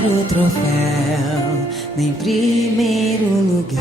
quero troféu, nem primeiro lugar.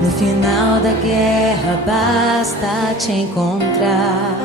No final da guerra basta te encontrar.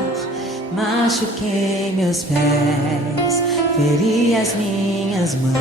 Machuquei meus pés, feri as minhas mãos,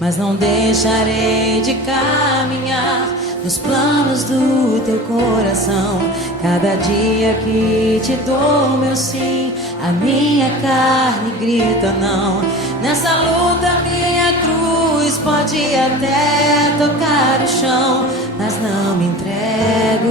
mas não deixarei de caminhar nos planos do teu coração. Cada dia que te dou meu sim, a minha carne grita não. Nessa luta minha cruz pode até tocar o chão, mas não me entrego.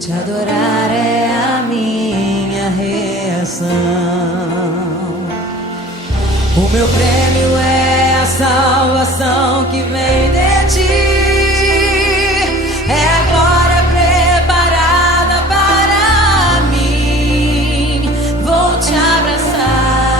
Te adorar é a minha reação. O meu prêmio é a salvação que vem de ti. É a glória preparada para mim. Vou te abraçar,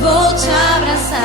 vou te abraçar.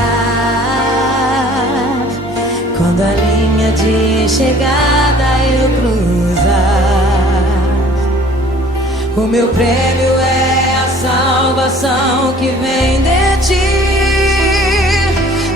Quando a linha de chegada eu cruzar. O meu prêmio é a salvação que vem de ti.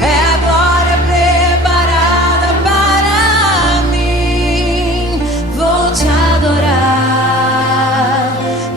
É a glória preparada para mim. Vou te adorar,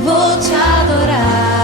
vou te adorar,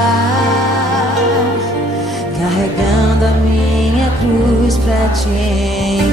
carregando a minha cruz pra te